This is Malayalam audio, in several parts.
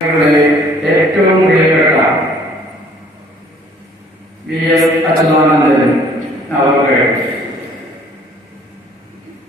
ഏറ്റവും പ്രിയപ്പെട്ട VS അച്യുതാനന്ദൻ അവർക്ക്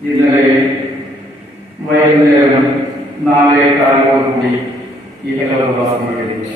ഇന്നലെ വൈകുന്നേരം 4:15 ഈ ലോകവാസം കഴിഞ്ഞു.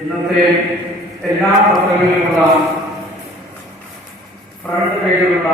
ഇന്നത്തെ എല്ലാ പത്രങ്ങളിലുള്ള ഫ്രണ്ട് പേജിലുള്ള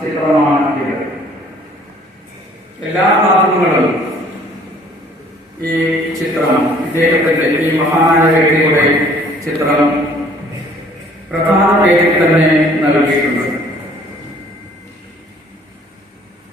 ചിത്രമാണ് ഇത്. എല്ലാ മാധ്യമങ്ങളും ഈ ചിത്രം, ഇദ്ദേഹത്തിന്റെ ഈ മഹാനായ വ്യക്തിയുടെ ചിത്രം പ്രധാന പേജിൽ തന്നെ നൽകിയിട്ടുണ്ട്.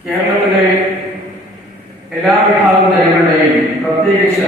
കേരളത്തിലെ എല്ലാ വിഭാഗം ജനങ്ങളുടെയും, പ്രത്യേകിച്ച്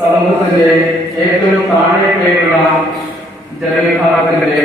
സമൂഹത്തിന്റെ ഏറ്റവും താഴേക്കുള്ള ജനവിഭാഗത്തിന്റെ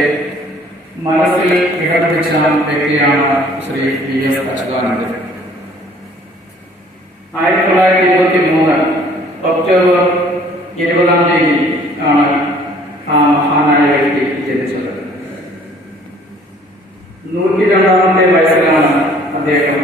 മനസ്സിൽ ഇടം പിടിച്ച വ്യക്തിയാണ് ശ്രീ VS അച്യുതാനന്ദൻ. 1923 ഒക്ടോബർ 20 ആണ് ആ മഹാനായ വ്യക്തി ജനിച്ചത്. 102ാമത്തെ വയസ്സിലാണ് അദ്ദേഹം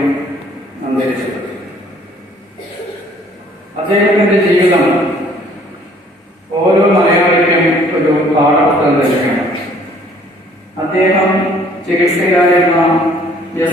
അന്തരിച്ചത്. അദ്ദേഹത്തിന്റെ ജീവിതം ഓരോ മലയാളിക്കും ഒരു പാഠപുസ്തകം തന്നെയാണ്. അദ്ദേഹം ചികിത്സയിലായിരുന്ന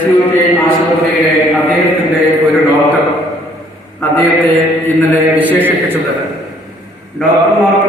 SUT ആശുപത്രിയിലെ അദ്ദേഹത്തിന്റെ ഒരു ഡോക്ടർ അദ്ദേഹത്തെ ഇന്നലെ വിശേഷിപ്പിച്ചത് ഡോക്ടർമാരെ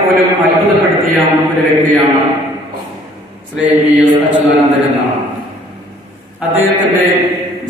പോലും അത്ഭുതപ്പെടുത്തിയ ഒരു വ്യക്തിയാണ് ശ്രീ VS അച്യുതാനന്ദൻ എന്നാണ്. അദ്ദേഹത്തിന്റെ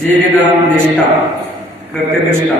ജീവിത നിഷ്ഠ, കൃത്യനിഷ്ഠ,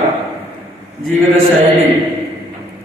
ജീവിതശൈലി,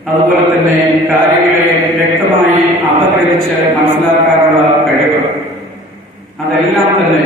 അതുപോലെ തന്നെ കാര്യങ്ങളെ വ്യക്തമായി അപഗ്രഹിച്ച് മനസ്സിലാക്കാനുള്ള കഴിവ്, അതെല്ലാം തന്നെ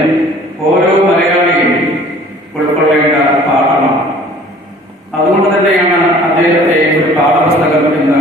ഓരോ മലയാളിയും ഉൾക്കൊള്ളേണ്ട പാഠമാണ്. അതുകൊണ്ട് തന്നെയാണ് അദ്ദേഹത്തെ ഒരു പാഠപുസ്തകം എന്ന്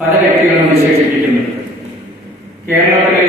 പല വ്യക്തികളും വിശേഷിപ്പിക്കുന്നത്. കേരളത്തിലെ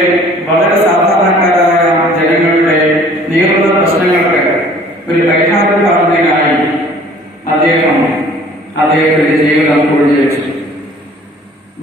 വളരെ സാധാരണക്കാരായ ജനങ്ങളുടെ നീറുന്ന പ്രശ്നങ്ങൾക്ക് ഒരു പരിഹാരം കാണുന്നതിനായി അദ്ദേഹത്തിന്റെ ജീവിതം ഒഴിഞ്ഞു.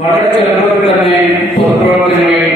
വളരെ ചെറുപ്പത്തിൽ തന്നെ പൊതുപ്രവർത്തനങ്ങളിൽ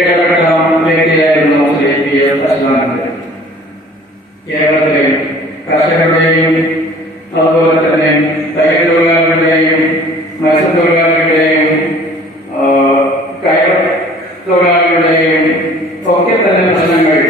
ഇടപെട്ട വ്യക്തിയായിരുന്നു ശ്രീ VS അച്യുതാനന്ദൻ. കേരളത്തിലെ കർഷകരുടെയും അതുപോലെ തന്നെ തയ്യൽ തൊഴിലാളികളുടെയും മത്സ്യത്തൊഴിലാളികളുടെയും കയർ തൊഴിലാളികളുടെയും ഒക്കെ തന്നെ പ്രശ്നങ്ങൾ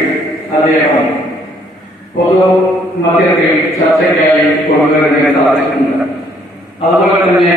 അദ്ദേഹം പൊതു മധ്യത്തിൽ ചർച്ചയ്ക്കായി കൊണ്ടുവരുന്നതിന് സാധിച്ചിട്ടുണ്ട്. അതുപോലെ തന്നെ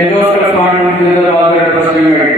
എൻഡോസൾഫാൻ ജനിതകബാധയുടെ പ്രശ്നങ്ങൾ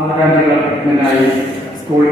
ആദരാഞ്ജലികളായി school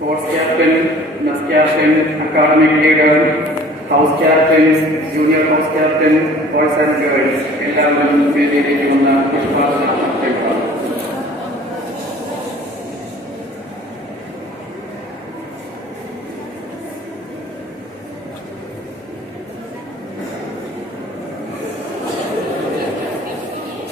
sports captain, mess captain, academic leader, house captains, junior house captain, boys and girls എല്ലാവരും വേദിയിലേക്ക് വന്ന പുഷ്പാർച്ചന നടത്തിയിട്ടുണ്ട്.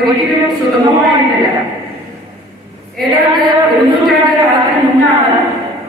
ഒരിക്കലും സുഗമമായിരുന്നില്ല. ഏതാണ്ട് 200 കാലത്തിന് മുന്നാണ്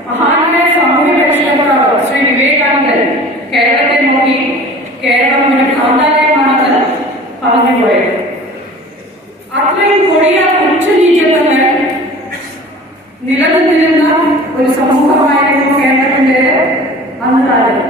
മഹാനായ സാമൂഹ്യ പരിഷ്കർത്താവ് ശ്രീ വിവേകാനന്ദൻ കേരളത്തെ നോക്കി കേരളം ഒരു ഭ്രാന്താലയമാണെന്ന് പറഞ്ഞുപോയത്. അത്രയും കൊടിയ ഉച്ചനീചത്വങ്ങൾ നിലനിന്നിരുന്ന ഒരു സമൂഹമായിരുന്നു കേരളത്തിന്റെ അന്ന് കാലത്ത്.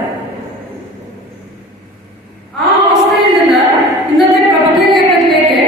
ആ അവസ്ഥയിൽ നിന്ന് ഇന്നത്തെ പ്രബുദ്ധ കേരളത്തിലേക്ക്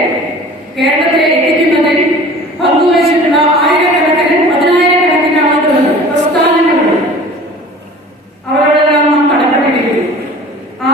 കേരളത്തെ എത്തിക്കുന്നതിൽ പങ്കുവച്ചിട്ടുള്ള ആയിരക്കണക്കിന് പതിനായിരക്കണക്കിന് ആളുകളുണ്ട്, പ്രസ്ഥാനങ്ങളുണ്ട്. അവരോടെല്ലാം നാം കടപ്പെട്ടിരിക്കുന്നു. ആ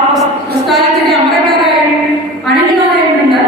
പ്രസ്ഥാനത്തിന്റെ അമരക്കാരായും അണികളായും നിന്ന്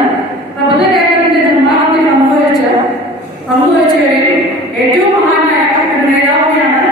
പ്രബുദ്ധ കേരളത്തിന്റെ നിർമ്മാണത്തിൽ പങ്കുവച്ചവരിൽ ഏറ്റവും മഹാനായ ഒരു നേതാവിനെയാണ്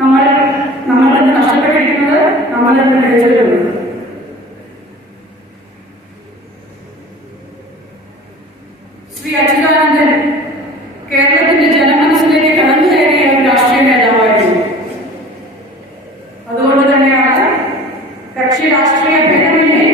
നമ്മളിൽ നഷ്ടപ്പെട്ടിരിക്കുന്നത്, നമ്മളിൽ ലഭിച്ചിട്ടുള്ളത്. ശ്രീ അച്യുതാനന്ദൻ കേരളത്തിന്റെ ജനമനസ്സിലേക്ക് കടന്നു കയറിയ ഒരു രാഷ്ട്രീയ നേതാവായിരുന്നു. അതുകൊണ്ട് തന്നെയാണ് കക്ഷി രാഷ്ട്രീയ ഭേദമന്യേ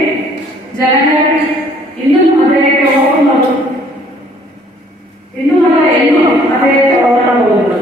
ജനങ്ങൾ ഇന്നും അദ്ദേഹത്തെ ഓർക്കുന്നത്, ഇന്നുമല്ല എന്നും അദ്ദേഹത്തെ ഓർക്കാൻ പോകുന്നത്.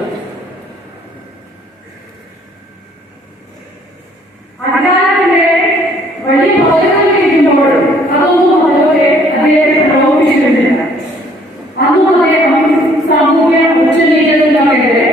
അധികാരത്തിന്റെ വലിയ പദവികളിലിരിക്കുമ്പോഴും അതൊന്നും അതുപോലെ അദ്ദേഹത്തെ പ്രലോഭിച്ചിരുന്നില്ല. അന്നും അദ്ദേഹം സാമൂഹ്യ ഉച്ചനീചത്വത്തിനെതിരെ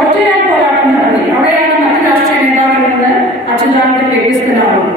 ഒറ്റയാൾ പോരാട്ടം നടത്തി. അവിടെയാണ് മറ്റു രാഷ്ട്രീയ നേതാക്കളിൽ നിന്ന് അച്യുതാനന്ദൻ വ്യത്യസ്തനാവുന്നത്.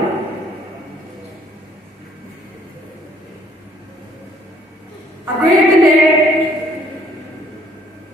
അദ്ദേഹത്തിന്റെ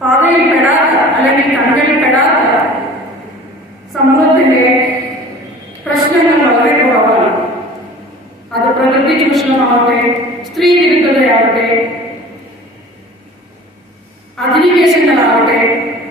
പാതയിൽ പെടാത്ത അല്ലെങ്കിൽ കണ്ണുകളിൽ പെടാത്ത സമൂഹത്തിന്റെ പ്രശ്നങ്ങൾ വളരെ കുറവാണ്. അത് പ്രകൃതി ചൂഷണമാവട്ടെ, സ്ത്രീ വിരുദ്ധതയാവട്ടെ, അധിനിവേശങ്ങളാവട്ടെ,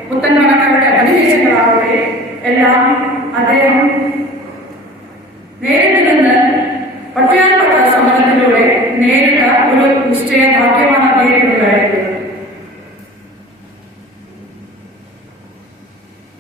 പുത്തൻമണക്കാരുടെ അധിനിവേശങ്ങളാവട്ടെ, എല്ലാം അദ്ദേഹം നേരിട്ട് നിന്ന് ഒറ്റയാൽപ്പെട്ട സമരത്തിലൂടെ നേരിട്ട ഒരു നിശ്ചയദാർഢ്യമാണ് അദ്ദേഹത്തിനുണ്ടായിരുന്നത്.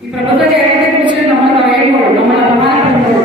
ഈ പ്രബുദ്ധ കേരളത്തെ കുറിച്ച് നമ്മൾ പറയുമ്പോൾ, നമ്മൾ അഭിമാനപ്പെടുമ്പോൾ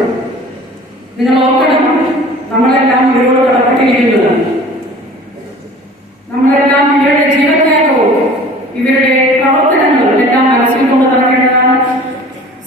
നിങ്ങൾ ഓർക്കണം, നമ്മളെല്ലാം ഇവരോട് കടപ്പെട്ടിരിക്കുന്നതാണ്. നമ്മളെല്ലാം ഇവരുടെ ജീവത്യാഗവും ഇവരുടെ പ്രവർത്തനങ്ങളും എല്ലാം മനസ്സിൽ കൊണ്ട് നടക്കേണ്ടതാണ്.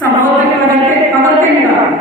സമൂഹത്തിൽ പകർത്തേണ്ടതാണ്.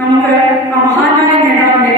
നമുക്ക് ആ മഹാനായ നേതാവിനെ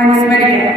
അനുസ്മരിക്കാം.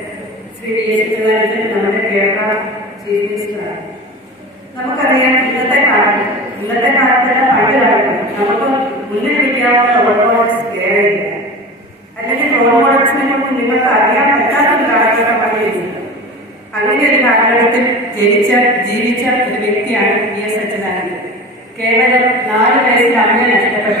കേവലം 4 വയസ്സിൽ അമ്മയെ നഷ്ടപ്പെട്ട,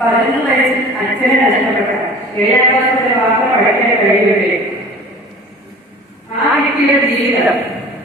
11 വയസ്സിൽ അച്ഛനെ നഷ്ടപ്പെട്ട, 7ാം ക്ലാസ്സിലെ വാർത്ത പഠിക്കാൻ കഴിയുകയും ആ വ്യക്തിയുടെ ജീവിതം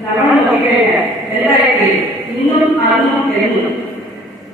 നമ്മൾ നോക്കിക്കഴിഞ്ഞാൽ എന്തായാലും ഇന്നും അന്നും എന്നും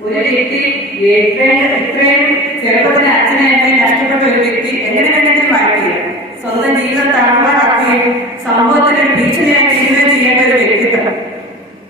ഒരു വ്യക്തി ഇത്രയും ചെറുപ്പത്തിന് അച്ഛനെ നഷ്ടപ്പെട്ട ഒരു വ്യക്തി എങ്ങനെ വേണമെങ്കിലും മാറ്റുകയും സ്വന്തം ജീവിതം തളർവാക്കുകയും സമൂഹത്തിന് ഭീഷണിയായി തീരുകയും ചെയ്യേണ്ട ഒരു വ്യക്തിത്വം.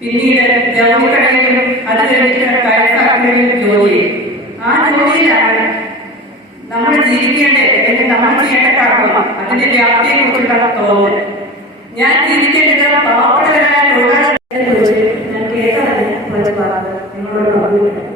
പിന്നീട് ജോലിക്കടയിലും അത് കഴിഞ്ഞിട്ട് കയൽക്കാക്കലും ജോലി, ആ ജോലിയിലാണ് നമ്മൾ ജീവിക്കേണ്ടത് അല്ലെങ്കിൽ നമ്മൾ ചെയ്യേണ്ട കർമ്മം, അതിന്റെ വ്യാപ്തിയെ കുറിച്ചുള്ള തോന്നൽ. ഞാൻ ജീവിക്കേണ്ടത് പാവപ്പെട്ടവരായ തൊഴിലാളികളെ കുറിച്ച് ഞാൻ കേട്ടറിഞ്ഞ കുറച്ച് വാർത്തകൾ നിങ്ങളോട് പങ്കുവയ്ക്കാം.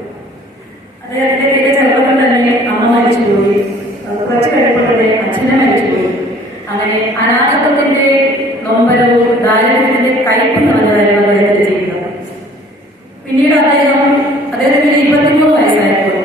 അദ്ദേഹത്തിന്റെ ചെറുപ്പത്തിൽ തന്നെ അമ്മ മരിച്ചുപോയി, കുറച്ച് കഴിയുമ്പോൾ തന്നെ അച്ഛനെ മരിച്ചുപോയി. അങ്ങനെ അനാഥത്വത്തിന്റെ നൊമ്പരവും ദാരിദ്ര്യത്തിന്റെ കയ്പ് നിറഞ്ഞതായിരുന്നു അദ്ദേഹത്തിന്റെ ജീവിതം. പിന്നീട് അദ്ദേഹത്തിന് 23 വയസ്സായപ്പോൾ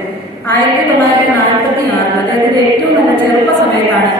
1946 അദ്ദേഹത്തിന്റെ ഏറ്റവും നല്ല ചെറുപ്പ സമയത്താണ്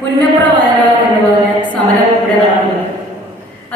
പുന്നപ്ര വയറ എന്ന് പറഞ്ഞ സമരം ഇവിടെ നടക്കുന്നത്.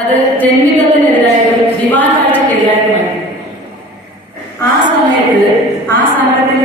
അത് ജന്മിതത്തിനെതിരായിട്ടും ദിവാൻ കാഴ്ചക്കെതിരായിട്ടുമായിരുന്നു. ആ സമയത്ത് ആ സമരത്തിൽ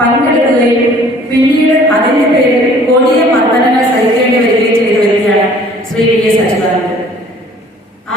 പങ്കെടുക്കുകയും പിന്നീട് അതിന്റെ പേരിൽ കൊടിയ മർദ്ദനങ്ങൾ സഹിക്കേണ്ടി വരികയും ചെയ്ത വ്യക്തിയാണ് ശ്രീ വി.എസ്. അച്യുതാനന്ദൻ.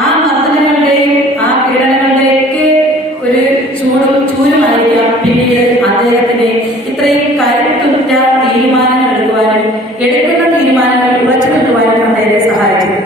ആ മർദ്ദനങ്ങളുടെയും ആ പീഡനങ്ങളുടെയൊക്കെ ഒരു ചൂരുമായിരിക്കാം പിന്നീട് അദ്ദേഹത്തിന് ഇത്രയും കരുത്തുറ്റ തീരുമാനങ്ങൾ എടുക്കുവാനും എടുക്കുന്ന തീരുമാനങ്ങൾ ഉറച്ചു നിൽക്കുവാനും അദ്ദേഹത്തെ സഹായിച്ചത്.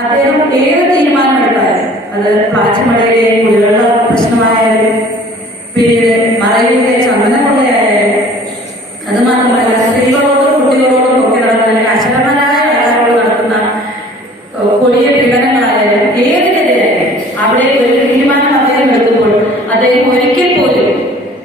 അദ്ദേഹം ഏത് തീരുമാനം എടുത്താലും, അത് പ്ലാച്ചിമടയിലെ കുടിവെള്ള പ്രശ്നമായാലും പിന്നീട് മറയൂരിലെ ചന്ദന കൊള്ളയായാലും, അത് മാത്രമല്ല സ്ത്രീകളോടും കുട്ടികളോടും ഒക്കെ നടക്കുന്ന അശരണരായ ആൾക്കാരോട് നടക്കുന്ന കൊടിയ പീഡനങ്ങളായാലും ഏതിനെതിരായാലും അവിടെ ഒരു തീരുമാനം അദ്ദേഹം എടുക്കുമ്പോൾ അദ്ദേഹം ഒരിക്കൽ പോലും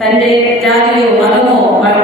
തന്റെ ജാതിയോ മതമോ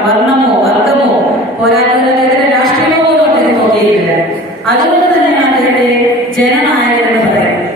വർണ്ണമോ വർഗമോ പോരാട്ടത്തിനെതിരെ രാഷ്ട്രീയമോ പോലും അദ്ദേഹം നോക്കിയിട്ടില്ല. അതുകൊണ്ട് തന്നെയാണ് അദ്ദേഹത്തെ ജനനായകൻ എന്ന് പറയുന്നത്.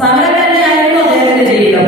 സമരം തന്നെയായിരുന്നു അദ്ദേഹത്തിന്റെ ജീവിതം.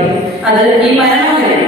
അത് ഈ മരണം വരെ,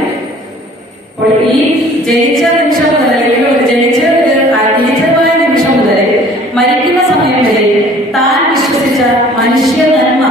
അപ്പോൾ ഈ ജനിച്ച നിമിഷം മുതൽ അല്ലെങ്കിൽ ജനിച്ചതായ നിമിഷം മുതൽ മരിക്കുന്ന സമയം വരെ താൻ വിശ്വസിച്ച മനുഷ്യ നന്മ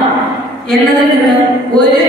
എന്നതിൽ നിന്ന് ഒരു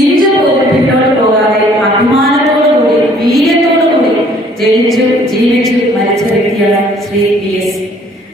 ഇഞ്ച് പോലും പിന്നോട്ട് പോകാതെ അഭിമാനത്തോടുകൂടി വീര്യത്തോടുകൂടി ജനിച്ചു ജീവിച്ചു മരിച്ച വ്യക്തിയാണ് ശ്രീ വി.എസ്.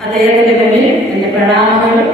അദ്ദേഹത്തിന്റെ മുന്നിൽ എന്റെ പ്രണാമങ്ങൾ.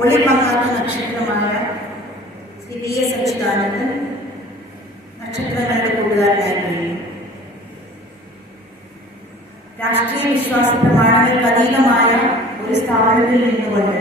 ഒളിമങ്ങാത്ത നക്ഷത്രമായ ശ്രീ വി.എസ്. അച്യുതാനന്ദൻ നക്ഷത്രങ്ങളുടെ കൂട്ടുകാരനായി കഴിഞ്ഞു. രാഷ്ട്രീയ വിശ്വാസ പ്രമാണങ്ങൾക്ക് അതീതമായ ഒരു സ്ഥാപനത്തിൽ നിന്നുകൊണ്ട്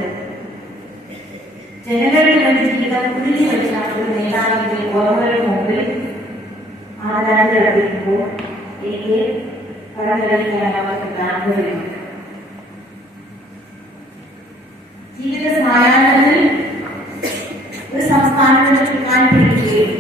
ജനങ്ങൾക്ക് വേണ്ടി ജീവിതം ഉരുളി വെച്ച ഒരു നേതാവിന്റെ ഓർമ്മകൾക്ക് മുമ്പിൽ ആദരാഞ്ജലി അർപ്പിക്കുമ്പോൾ എനിക്ക് കടന്നിരിക്കാൻ അവർക്ക് താല്പര്യമുണ്ട്. ജീവിത സായാഹ്നത്തിൽ ഒരു സംസ്ഥാനത്തിന് ചുക്കാൻ പിടിക്കുകയും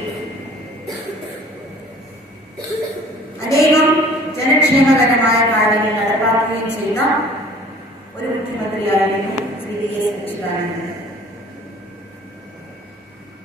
അനേകം ജനക്ഷേമകരമായ കാര്യങ്ങൾ നടപ്പാക്കുകയും ചെയ്ത ഒരു മുഖ്യമന്ത്രിയായിരുന്നു ശ്രീ വി.എസ്. അച്യുതാനന്ദൻ.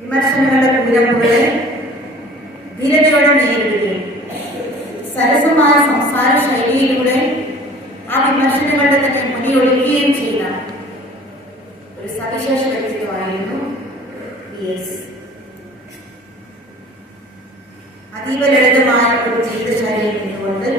വിമർശനങ്ങളുടെ കുരമ്പുകളെ ധീരതയോടെ നേരിടുകയും സരസമായ സംസാര ശൈലിയിലൂടെ ആ വിമർശനങ്ങളുടെ തന്നെ മുനിയൊടുക്കുകയും ചെയ്ത ഒരു സവിശേഷ വ്യക്തിത്വമായിരുന്നു വി.എസ്. അതീവ ലളിതമായ ഒരു ജീവിതശൈലിയിൽ നിന്നുകൊണ്ട്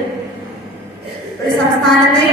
ഒരു സംസ്ഥാനത്തെ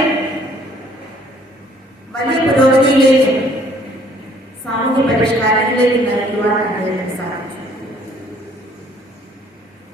വലിയ പുരോഗതിയിലേക്കും സാമൂഹ്യ പരിഷ്കാരങ്ങളിലേക്കും നയിക്കുവാൻ അദ്ദേഹത്തിന് സാധിച്ചു.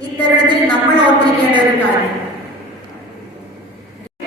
ഇത്തരത്തിൽ നമ്മൾ ഓർത്തിരിക്കേണ്ട ഒരു കാര്യം,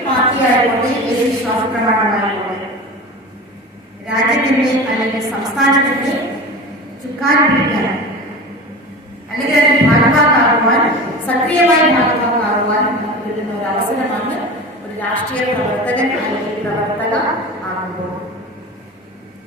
പാർട്ടിയായതുകൊണ്ട് ഏത് വിശ്വാസ പ്രമാണമായതുകൊണ്ട് രാജ്യത്തിന്റെ അല്ലെങ്കിൽ സംസ്ഥാനത്തിന്റെ ചുക്കാൻ പിടിക്കാൻ അല്ലെങ്കിൽ അതിന്റെ ഭാഗമാക്കാകുവാൻ, സക്രിയമായ ഭാഗമാക്കാകുവാൻ നമുക്ക് കിട്ടുന്ന ഒരു അവസരമാണ് ഒരു രാഷ്ട്രീയ പ്രവർത്തകൻ അല്ലെങ്കിൽ പ്രവർത്തക ആകുമ്പോൾ.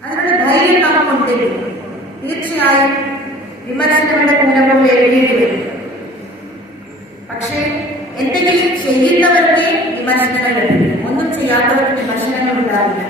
അതിനുള്ള ധൈര്യം നമുക്കുണ്ടെങ്കിൽ തീർച്ചയായും വിമർശനങ്ങളുടെ കൂലപ്പോൾ എഴുതിയിട്ട് വരും. പക്ഷേ എന്തെങ്കിലും ചെയ്യുന്നവർക്ക് വിമർശനങ്ങൾ ലഭിക്കും, ഒന്നും ചെയ്യാത്തവർക്ക് വിമർശനങ്ങൾ ഉണ്ടാവില്ല.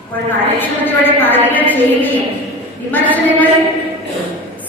അപ്പോൾ കാര്യക്ഷമതയോടെ കാര്യങ്ങൾ ചെയ്യുകയും വിമർശനങ്ങൾ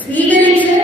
സ്വീകരിച്ച്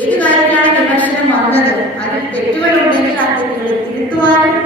ഏത് കാര്യത്തിലാണ് വിമർശനം വന്നത് അതിൽ തെറ്റുകളുണ്ടെങ്കിൽ ആ തെറ്റുകൾ തിരുത്തുവാനും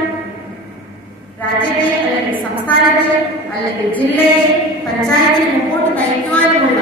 രാജ്യത്തെ അല്ലെങ്കിൽ സംസ്ഥാനത്തെ അല്ലെങ്കിൽ ജില്ലയെ പഞ്ചായത്തിന് മുമ്പോട്ട് നയിക്കുവാനുമുള്ള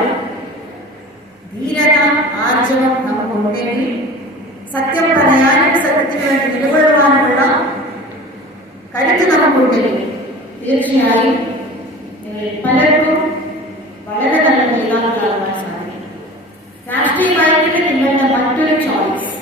രാഷ്ട്രീയമായിട്ട് നിങ്ങളുടെ മറ്റൊരു ചോയ്സ്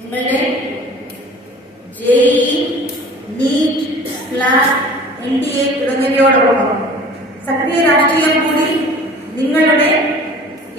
നിങ്ങളുടെ JEE, നീറ്റ്, ക്ലാസ്, NDA തുടങ്ങിയവയോടൊപ്പം സക്രിയ രാഷ്ട്രീയം കൂടി നിങ്ങളുടെ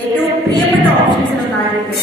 ഏറ്റവും പ്രിയപ്പെട്ട ഓപ്ഷൻസിലൊന്നായിരിക്കും.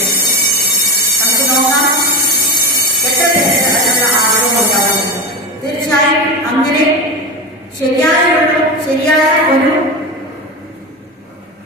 നമുക്ക് നോക്കാം എത്ര പേർക്ക് അതിനുള്ള ആഗ്രഹം ഉണ്ടാവുന്നു. തീർച്ചയായും അങ്ങനെ ശരിയായ ഒരു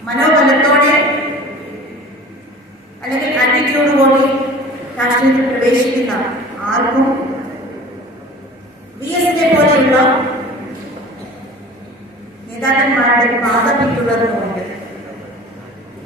മനോബലത്തോടെ അല്ലെങ്കിൽ ആറ്റിറ്റ്യൂഡോടെ രാഷ്ട്രീയത്തിൽ പ്രവേശിക്കുന്ന ആർക്കും VS പോലെയുള്ള നേതാക്കന്മാരുടെ പാത പിന്തുടർന്നുകൊണ്ട്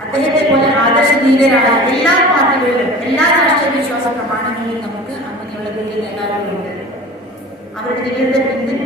അദ്ദേഹത്തെ പോലെ ആദർശധീരരായ എല്ലാ പാർട്ടികളിലും എല്ലാ രാഷ്ട്രീയ വിശ്വാസ പ്രമാണങ്ങളിലും നമുക്ക് അങ്ങനെയുള്ള വലിയ നേതാക്കളുണ്ട്. അവരുടെ ജീവിതത്തെ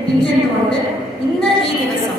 പിന്തുണച്ചുകൊണ്ട് ഇന്ന് ഈ ദിവസം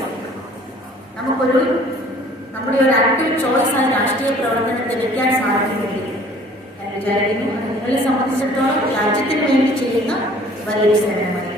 നമ്മുടെ ഒരു ആക്റ്റീവ് ചോയ്സ് ആയ രാഷ്ട്രീയ പ്രവർത്തനത്തെ വെക്കാൻ സാധിക്കുമെങ്കിൽ ഞാൻ വിചാരിക്കുന്നു അത് നിങ്ങളെ സംബന്ധിച്ചിടത്തോളം രാജ്യത്തിന് വേണ്ടി ചെയ്യുന്ന വലിയൊരു സേവനമായി.